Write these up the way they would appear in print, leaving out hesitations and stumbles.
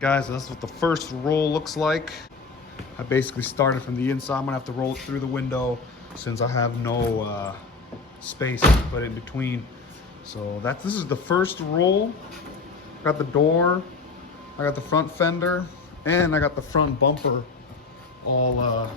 Guys, this is what the first roll looks like. I basically started from the inside. I'm gonna have to roll it through the window since I have no space to put in between. So this is the first roll. Got the door, I got the front fender, and I got the front bumper all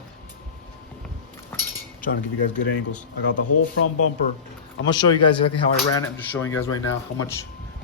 trying to give you guys good angles. I got the whole front bumper. I'm gonna show you guys exactly how I ran it. I'm just showing you guys right now how much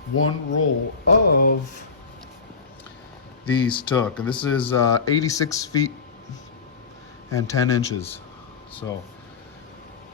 one roll of these took. And this is 86 feet and 10 inches. So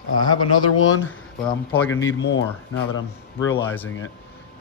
I have another one, but I'm probably gonna need more now that I'm realizing it.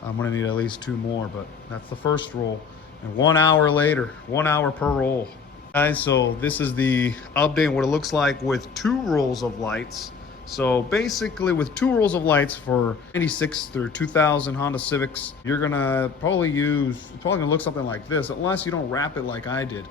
I'm gonna need at least 2 more, but that's the first roll. And 1 hour later, 1 hour per roll. Guys, so this is the update, what it looks like with 2 rolls of lights. So basically with 2 rolls of lights for 96 through 2000 Honda Civics, you're gonna probably gonna look something like this, unless you don't wrap it like I did.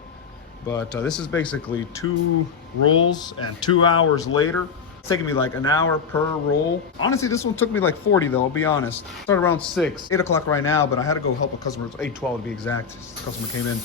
But this is basically 2 rolls and 2 hours later. It's taking me like an hour per roll. Honestly, this one took me like 40 though, I'll be honest. Started around 6, 8 o'clock right now, but I had to go help a customer. It's 8:12 to be exact. The customer came in.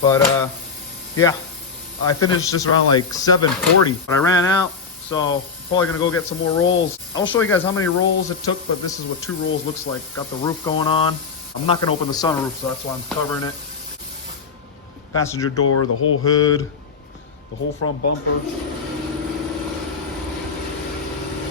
But yeah, I finished just around like 7:40, but I ran out. So probably gonna go get some more rolls. I'll show you guys how many rolls it took, but this is what 2 rolls looks like. Got the roof going on. I'm not gonna open the sunroof, so that's why I'm covering it. Passenger door, the whole hood, the whole front bumper.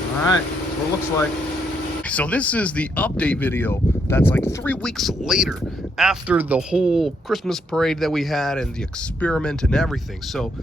All right, what it looks like. So this is the update video that's like 3 weeks later after the whole Christmas parade that we had and the experiment and everything. So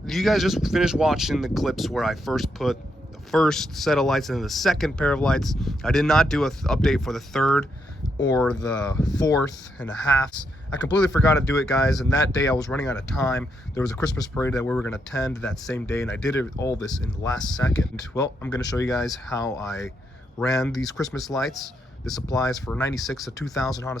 you guys just finished watching the clips where I first put the first set of lights and then the second pair of lights. I did not do an update for the third or the fourth and a halves. I completely forgot to do it, guys, and that day I was running out of time. There was a Christmas parade that we were gonna attend that same day, and I did all this in the last second. Well, I'm gonna show you guys how I ran these Christmas lights. This applies for 96 to 2000 Honda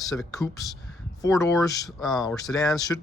Civic coupes. 4 doors or sedans should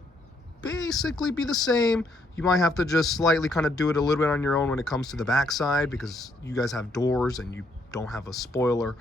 basically be the same. You might have to just slightly kind of do it a little bit on your own when it comes to the backside because you guys have doors and you don't have a spoiler.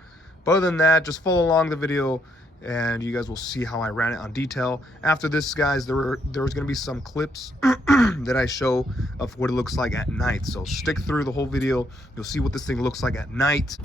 But other than that, just follow along the video and you guys will see how I ran it on detail. After this, guys, there's gonna be some clips that I show of what it looks like at night. So stick through the whole video. You'll see what this thing looks like at night.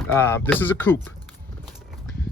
This is a coupe.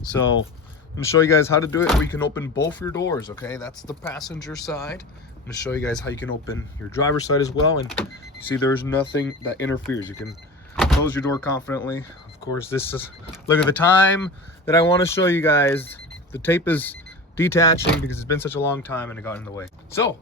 So I'm gonna show you guys how to do it. We can open both your doors, okay? That's the passenger side. I'm gonna show you guys how you can open your driver's side as well. And you see there's nothing that interferes. You can close your door confidently. Of course, this is, look at the time that I wanna show you guys. The tape is detaching because it's been such a long time and it got in the way. So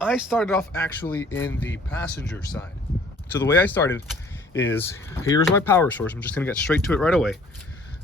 I started off actually in the passenger side. So the way I started is, here's my power source. I'm just gonna get straight to it right away.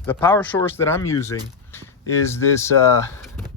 The power source that I'm using is this power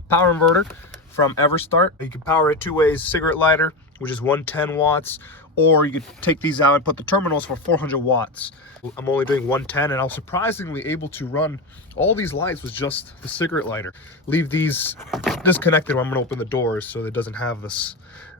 inverter from Everstart. You can power it 2 ways: cigarette lighter, which is 110 watts, or you could take these out and put the terminals for 400 watts. I'm only doing 110, and I was surprisingly able to run all these lights with just the cigarette lighter. Leave these disconnected when I'm gonna open the doors so it doesn't have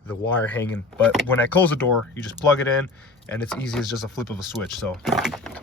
the wire hanging. But when I close the door, you just plug it in and it's easy as just a flip of a switch. So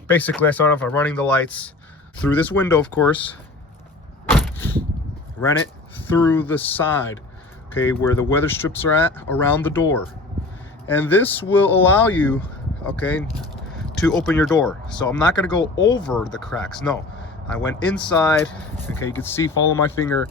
basically I start off by running the lights through this window, of course, ran it through the side, okay, where the weather strips are at, around the door. And this will allow you, okay, to open your door. So I'm not gonna go over the cracks, no. I went inside, okay, you can see, follow my finger,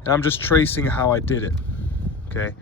and I'm just tracing how I did it, okay?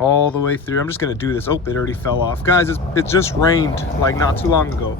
All the way through. I'm just gonna do this. Oh, it already fell off. Guys, it just rained like not too long ago.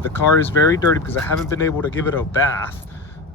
The car is very dirty because I haven't been able to give it a bath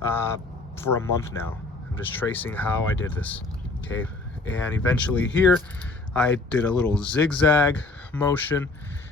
for a month now. I'm just tracing how I did this, okay? And eventually here, I did a little zigzag motion.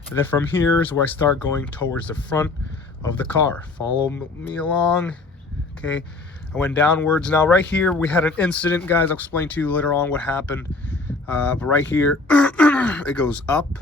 And then from here is where I start going towards the front of the car. Follow me along, okay? I went downwards. Now right here, we had an incident, guys. I'll explain to you later on what happened. But right here, it goes up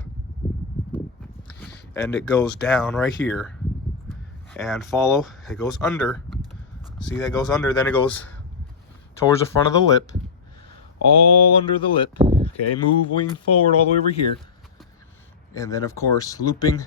and it goes down right here. And follow, it goes under. See, that goes under, then it goes towards the front of the lip. All under the lip, okay? Moving forward all the way over here. And then, of course, looping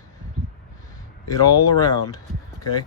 it all around, okay?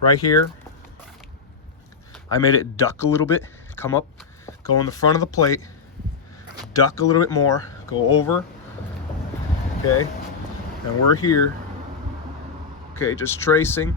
Right here, I made it duck a little bit, come up, go in the front of the plate, just duck a little bit more, go over, okay, and we're here, okay, just tracing,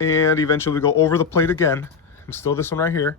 and eventually we go over the plate again, and still this one right here,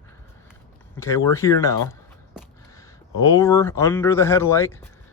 okay, we're here now, over, under the headlight,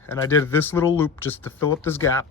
and I did this little loop just to fill up this gap,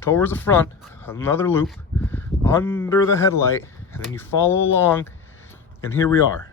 towards the front, another loop, under the headlight, and then you follow along, and here we are.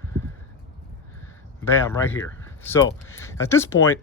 Bam, right here. So at this point,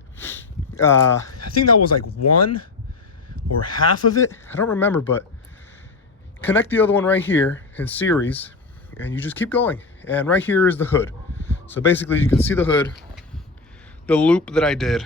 I think that was like one or half of it. I don't remember, but connect the other one right here in series, and you just keep going. And right here is the hood. So basically you can see the hood, the loop that I did,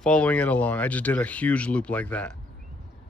following it along. I just did a huge loop like that.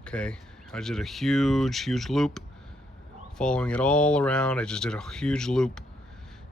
Okay, I did a huge loop, following it all around. I just did a huge loop,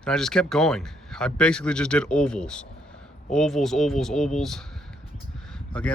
and I just kept going. I basically just did ovals. Again,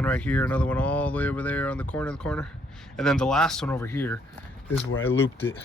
right here, another one all the way over there on the corner of the corner. And then the last one over here is where I looped it.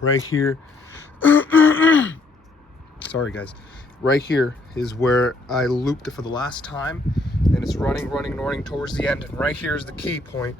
Right here. Sorry, guys. Right here is where I looped it for the last time. And it's running towards the end. And right here is the key point.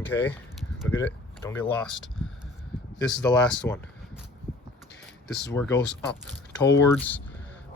Okay, look at it. Don't get lost. This is the last one. This is where it goes up towards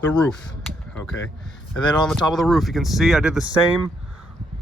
the roof. Okay, and then on the top of the roof you can see I did the same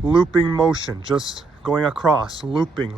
looping motion, just going across, looping,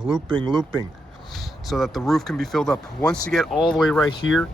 so that the roof can be filled up. Once you get all the way right here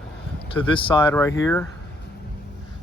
to this side right here,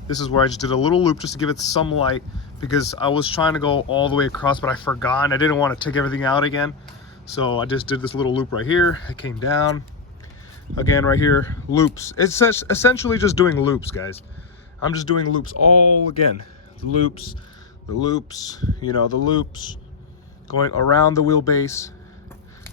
this is where I just did a little loop just to give it some light, because I was trying to go all the way across, but I forgot and I didn't want to take everything out again. So I just did this little loop right here. I came down again right here, loops. It's essentially just doing loops, guys. I'm just doing loops all again. The loops, you know, the loops, going around the wheelbase.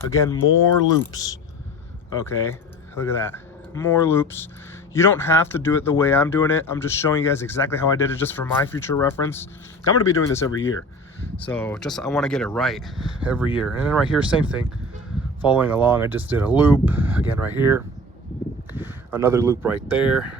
Again, more loops. Okay, look at that, more loops. You don't have to do it the way I'm doing it. I'm just showing you guys exactly how I did it just for my future reference. I'm gonna be doing this every year. So just, I wanna get it right every year. And then right here, same thing. Following along, I just did a loop, again right here. Another loop right there,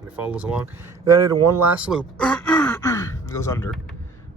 and it follows along. Then I did one last loop. It goes under,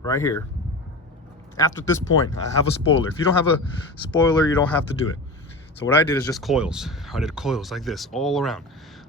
right here. After this point, I have a spoiler. If you don't have a spoiler, you don't have to do it. So what I did is just coils. I did coils like this, all around.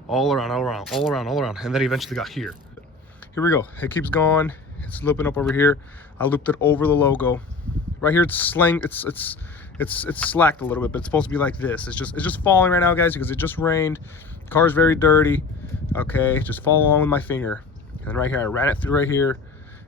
And then eventually got here. Here we go. It keeps going. It's looping up over here. I looped it over the logo. Right here, it's slacked a little bit, but it's supposed to be like this. It's just falling right now, guys, because it just rained. The car's very dirty. Okay, just follow along with my finger. And then right here, I ran it through right here.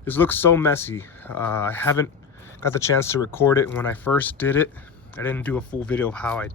This looks so messy. I haven't got the chance to record it when I first did it. I didn't do a full video of how I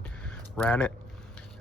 ran it.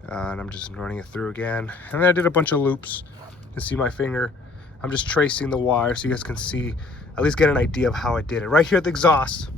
And I'm just running it through again. And then I did a bunch of loops. You can see my finger. I'm just tracing the wire so you guys can see, at least get an idea of how I did it. Right here at the exhaust,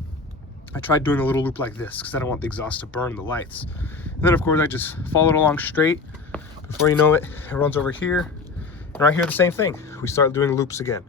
I tried doing a little loop like this because I don't want the exhaust to burn the lights. And then of course I just followed along straight. Before you know it, it runs over here. And right here, the same thing. We start doing loops again.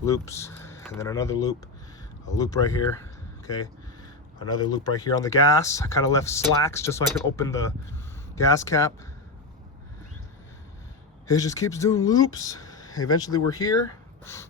Loops, and then another loop. A loop right here, okay. Another loop right here on the gas. I kind of left slacks just so I could open the gas cap. It just keeps doing loops. Eventually we're here,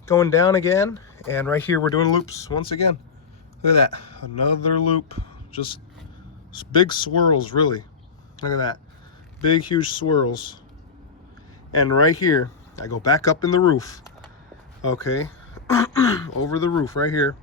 going down again. And right here, we're doing loops once again. Look at that, another loop. Just big swirls, really. Look at that, big, huge swirls. And right here, I go back up in the roof, okay, over the roof right here.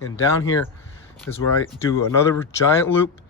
And down here is where I do another giant loop,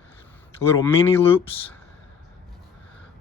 little mini loops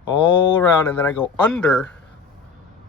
all around, and then I go under,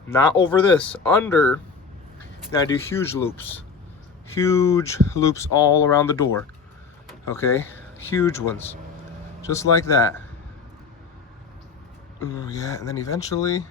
not over this, under, and I do huge loops all around the door, okay, huge ones, just like that. Oh yeah, and then eventually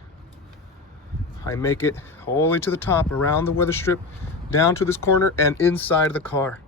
I make it all the way to the top, around the weather strip, down to this corner and inside the car.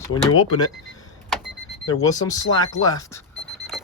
So when you open it, there was some slack left,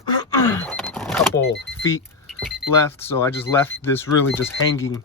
a couple feet left, so I just left this really just hanging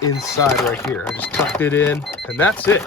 inside right here. I just tucked it in, and that's it.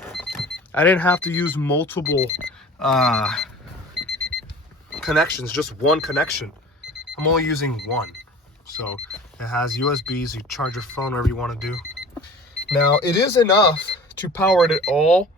I didn't have to use multiple connections, just one connection. I'm only using one. So it has USBs, you charge your phone wherever you want to do. Now, it is enough to power it all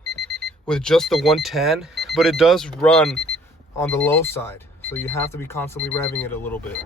with just the 110, but it does run on the low side. So you have to be constantly revving it a little bit.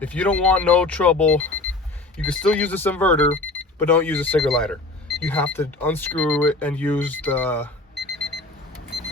If you don't want no trouble, you can still use this inverter, but don't use a cigarette lighter. You have to unscrew it and use the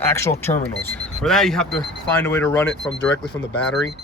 actual terminals. For that, you have to find a way to run it directly from the battery.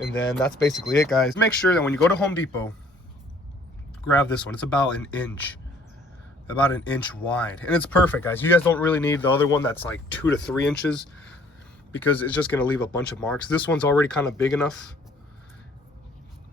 And then that's basically it, guys. Make sure that when you go to Home Depot, grab this one. It's about an inch wide, and it's perfect, guys. You guys don't really need the other one that's like 2 to 3 inches, because it's just going to leave a bunch of marks. This one's already kind of big enough.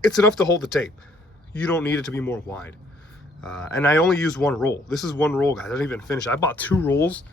It's enough to hold the tape. You don't need it to be more wide. And I only use one roll. This is one roll, guys. I didn't even finish. I bought 2 rolls.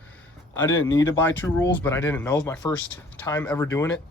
I didn't need to buy 2 rolls, but I didn't know. It was my first time ever doing it,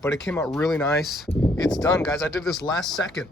but it came out really nice. It's done, guys. I did this last second.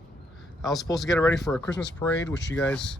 I was supposed to get it ready for a Christmas parade, which you guys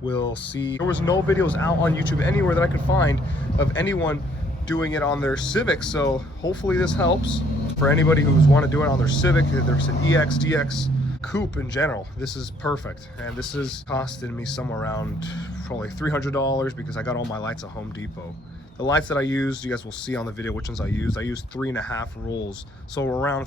will see. There was no videos out on YouTube anywhere that I could find of anyone doing it on their Civic, so hopefully this helps. For anybody who's want to do it on their Civic, there's an EX, DX, coupe in general, this is perfect. And this is costing me somewhere around probably $300 because I got all my lights at Home Depot. The lights that I used, you guys will see on the video which ones I used. I used 3.5 rolls, so around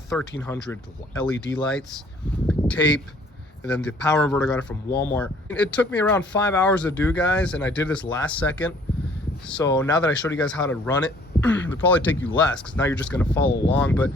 1,300 LED lights, tape, and then the power inverter, got it from Walmart. It took me around 5 hours to do, guys, and I did this last second. So now that I showed you guys how to run it, it'll probably take you less, because now you're just gonna follow along. But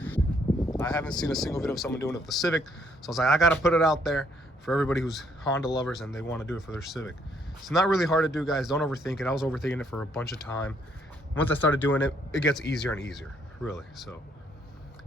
I haven't seen a single video of someone doing it with the Civic, so I was like, I gotta put it out there for everybody who's Honda lovers and they want to do it for their Civic. It's not really hard to do, guys. Don't overthink it. I was overthinking it for a bunch of time. Once I started doing it, it gets easier and easier, really. So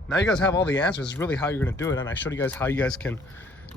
now you guys have all the answers. It's really how you're gonna do it, and I showed you guys how you guys can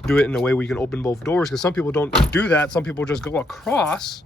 do it in a way where you can open both doors, because some people don't do that. Some people just go across,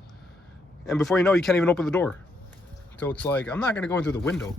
and before you know, you can't even open the door. So it's like, I'm not gonna go in through the window.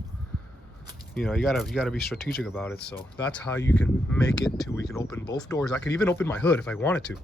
You know, you gotta be strategic about it. So that's how you can make it to where you can open both doors. I could even open my hood if I wanted to.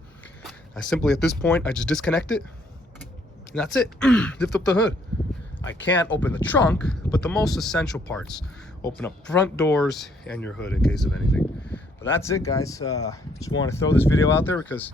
I simply, at this point, I just disconnect it, and that's it. Lift up the hood. I can't open the trunk, but the most essential parts. Open up front doors and your hood in case of anything. But that's it, guys. Just want to throw this video out there because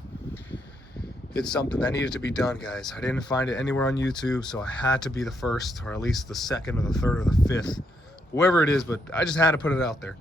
it's something that needed to be done, guys. I didn't find it anywhere on YouTube, so I had to be the first, or at least the second or the third or the fifth, whoever it is, but I just had to put it out there.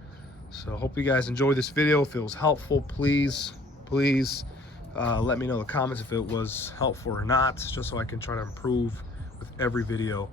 So hope you guys enjoyed this video. If it was helpful, please let me know in the comments if it was helpful or not, just so I can try to improve with every video.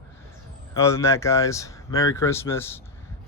Other than that, guys, Merry Christmas,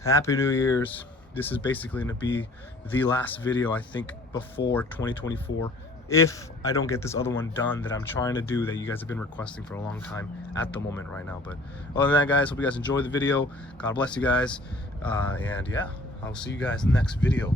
Happy New Year's. This is basically going to be the last video, I think, before 2024, if I don't get this other one done that I'm trying to do, that you guys have been requesting for a long time at the moment right now. But other than that, guys, hope you guys enjoyed the video. God bless you guys, and yeah, I'll see you guys in the next video.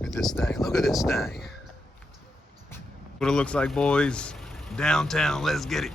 Look at this thing. Look at this thing. What it looks like, boys. Downtown, let's get it.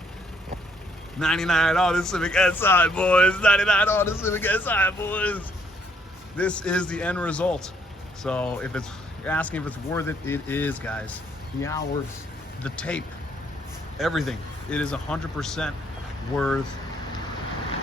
99 Honda Civic Si, boys. 99 Honda Civic Si, boys. This is the end result. So if you're asking if it's worth it, it is, guys. The hours, the tape, everything. It is 100% worth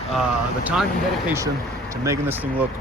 the time and dedication to making this thing look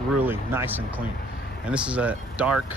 really nice and clean. And this is a dark.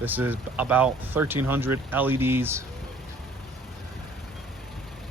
This is about 1,300 LEDs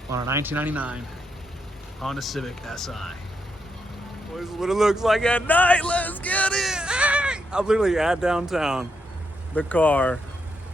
on a 1999 Honda Civic Si. This is what it looks like at night. Let's get it. Hey! I'm literally at downtown. The car.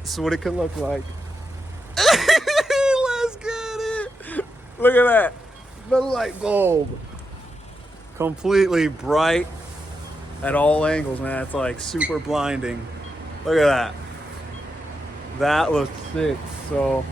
This is what it could look like. Let's get it. Look at that. The light bulb. Completely bright at all angles, man. It's like super blinding. Look at that. That looks sick. So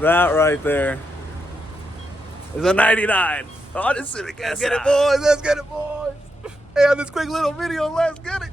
that right there is a 99 Honda Civic Si. Let's get it, boys. Let's get it, boys. Hey, on this quick little video, let's get it.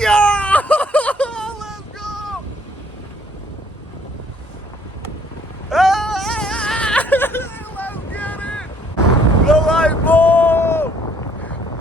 Yeah! Let's go! Hey! Let's get it! The light bulb!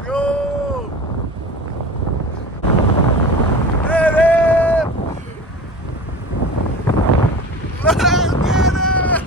Yo! Hit it! Let's get it!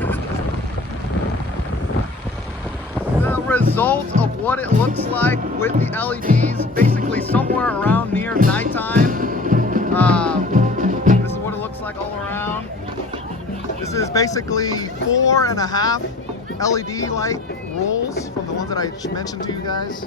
The result of what it looks like with the LEDs, basically somewhere around near nighttime. This is what it looks like all around. This is basically 4.5 LED light rolls from the ones that I mentioned to you guys.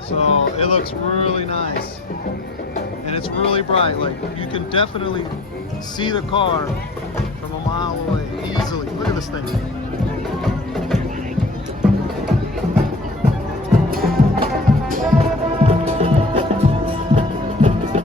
So it looks really nice. And it's really bright. Like, you can definitely see the car from a mile away easily. Look at this thing.